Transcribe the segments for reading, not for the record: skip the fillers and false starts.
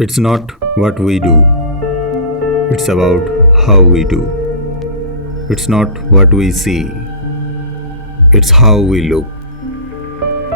It's not what we do, it's about how we do. It's not what we see, it's how we look.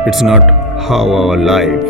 It's not how our life,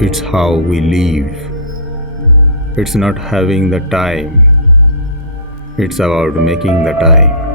it's how we live. It's not having the time, it's about making the time.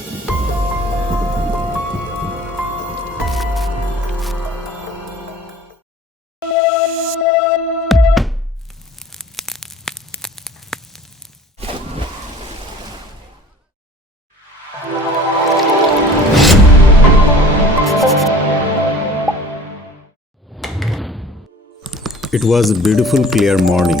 It was a beautiful clear morning.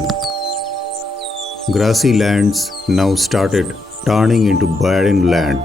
Grassy lands now started turning into barren land,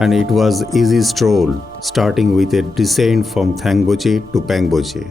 and it was easy stroll starting with a descent from Thangboche to Pangboche,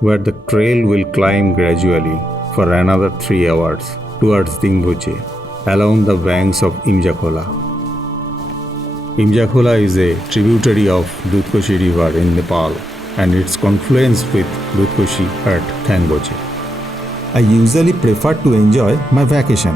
where the trail will climb gradually for another 3 hours towards Dingboche along the banks of Imjakhola. Imjakhola is a tributary of Dudhkoshi River in Nepal and its confluence with Dudhkoshi at Thangboche. I usually prefer to enjoy my vacation,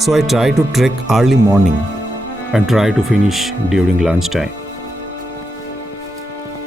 so I try to trek early morning and try to finish during lunchtime.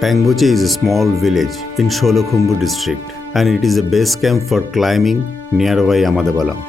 Pangboche is a small village in Sholokhumbu district and it is a base camp for climbing nearby Ahmadabalam.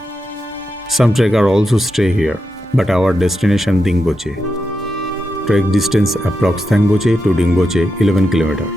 Some trekkers also stay here, but our destination Dingboche. Trek distance approx Thangboche to Dingboche 11 km.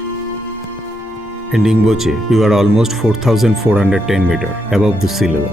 In Dingboche, you are almost 4,410 meters above the sea level.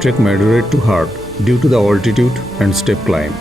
Trek moderate to hard due to the altitude and steep climb.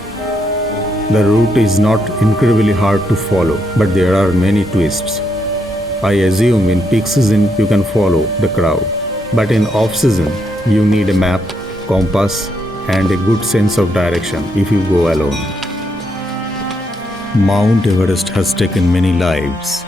The route is not incredibly hard to follow, but there are many twists. I assume in peak season you can follow the crowd, but in off season you need a map, compass, and a good sense of direction if you go alone. Mount Everest has taken many lives.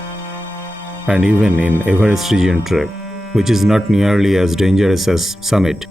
And even in Everest region trek, which is not nearly as dangerous as summit,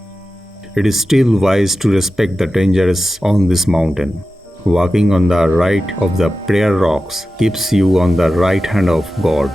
it is still wise to respect the dangers on this mountain. Walking on the right of the prayer rocks keeps you on the right hand of God.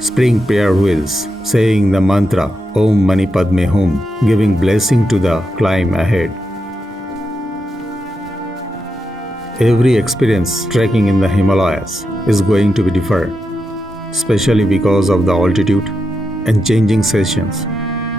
Spring prayer wheels, saying the mantra Om Mani Padme Hum, giving blessing to the climb ahead. Every experience trekking in the Himalayas is going to be different, especially because of the altitude and changing seasons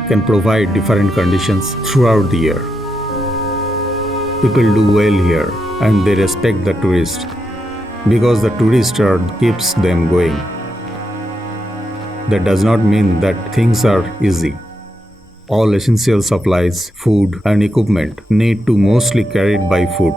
can provide different conditions throughout the year. People do well here and they respect the tourist because the tourist keeps them going. That does not mean that things are easy. All essential supplies, food and equipment need to mostly carried by foot.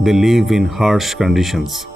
They live in harsh conditions.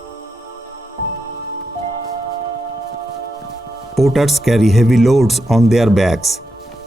Porters carry heavy loads on their backs.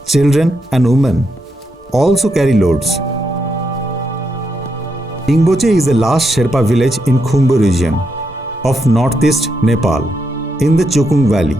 Children and women also carry loads. Dingboche is the last Sherpa village in Khumbu region of northeast Nepal in the Chukung Valley.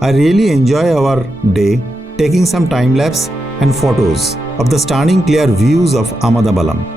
I really enjoy our day taking some time lapse and photos of the stunning clear views of Ahmadabalam.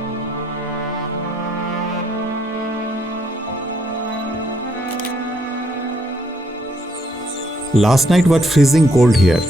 Last night was freezing cold here.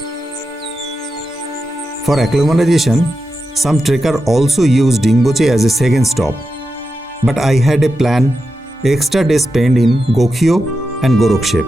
For acclimatization, some trekker also use Dingboche as a second stop. But I had a plan extra day spent in Gokhyo and Gorakshep.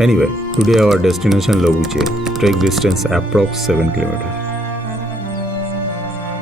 Anyway, today our destination Lobuche, trek distance approx 7 km.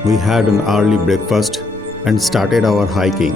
We had an early breakfast and started our hiking.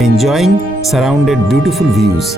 Enjoying surrounded beautiful views.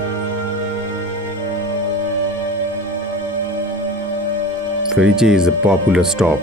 Feriche is a popular stop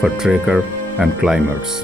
for trekker and climbers.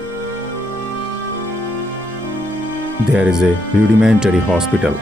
There is a rudimentary hospital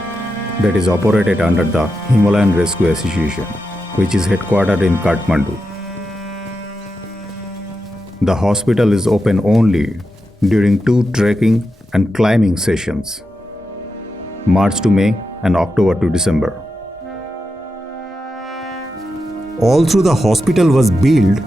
that is operated under the Himalayan Rescue Association, which is headquartered in Kathmandu. The hospital is open only during 2 trekking and climbing sessions, March to May and October to December. All through the hospital was built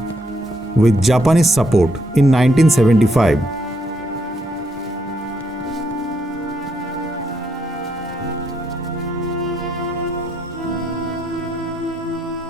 with Japanese support in 1975.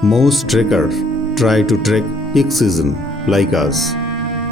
Most trekkers try to trek peak season like us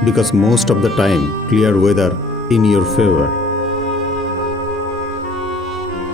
because most of the time clear weather in your favor.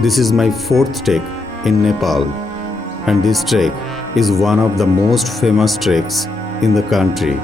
This is my 4th trek in Nepal, and this trek is one of the most famous treks in the country.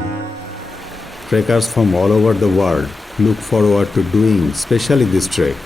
Trekkers from all over the world look forward to doing especially this trek.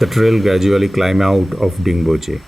The trail gradually climbed out of Dingboche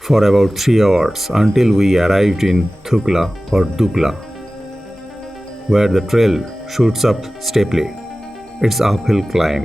for about 3 hours until we arrived in Thukla or Dukla, where the trail shoots up steeply. It's uphill climb.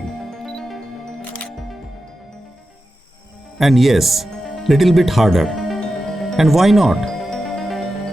And yes, little bit harder. And why not?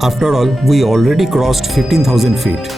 After all, we already crossed 15,000 feet.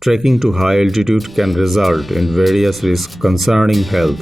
Trekking to high altitude can result in various risks concerning health.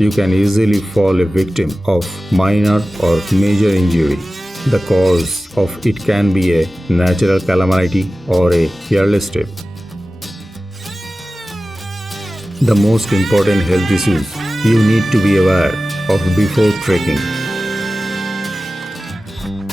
You can easily fall a victim of minor or major injury. The cause of it can be a natural calamity or a careless step. The most important health issues you need to be aware of before trekking.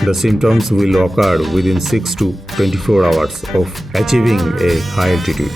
The symptoms will occur within 6 to 24 hours of achieving a high altitude.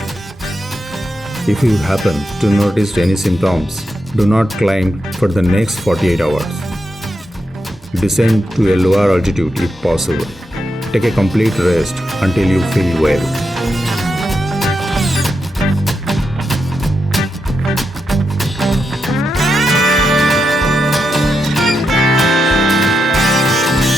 If you happen to notice any symptoms, do not climb for the next 48 hours. Descend to a lower altitude if possible. Take a complete rest until you feel well.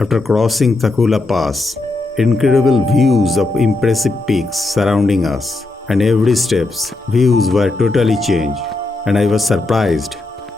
After crossing Thakula Pass, incredible views of impressive peaks surrounding us, and every step's views were totally changed, and I was surprised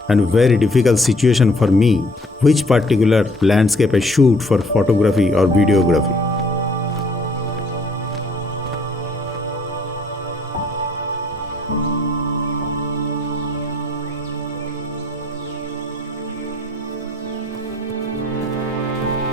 and very difficult situation for me which particular landscape I shoot for photography or videography.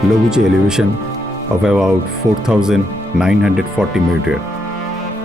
Lobuche elevation of about 4,940 meter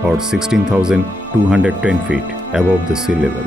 or 16,210 feet above the sea level.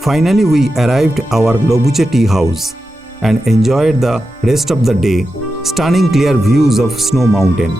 Finally, we arrived our Lobuche tea house and enjoyed the rest of the day, stunning clear views of Snow Mountain.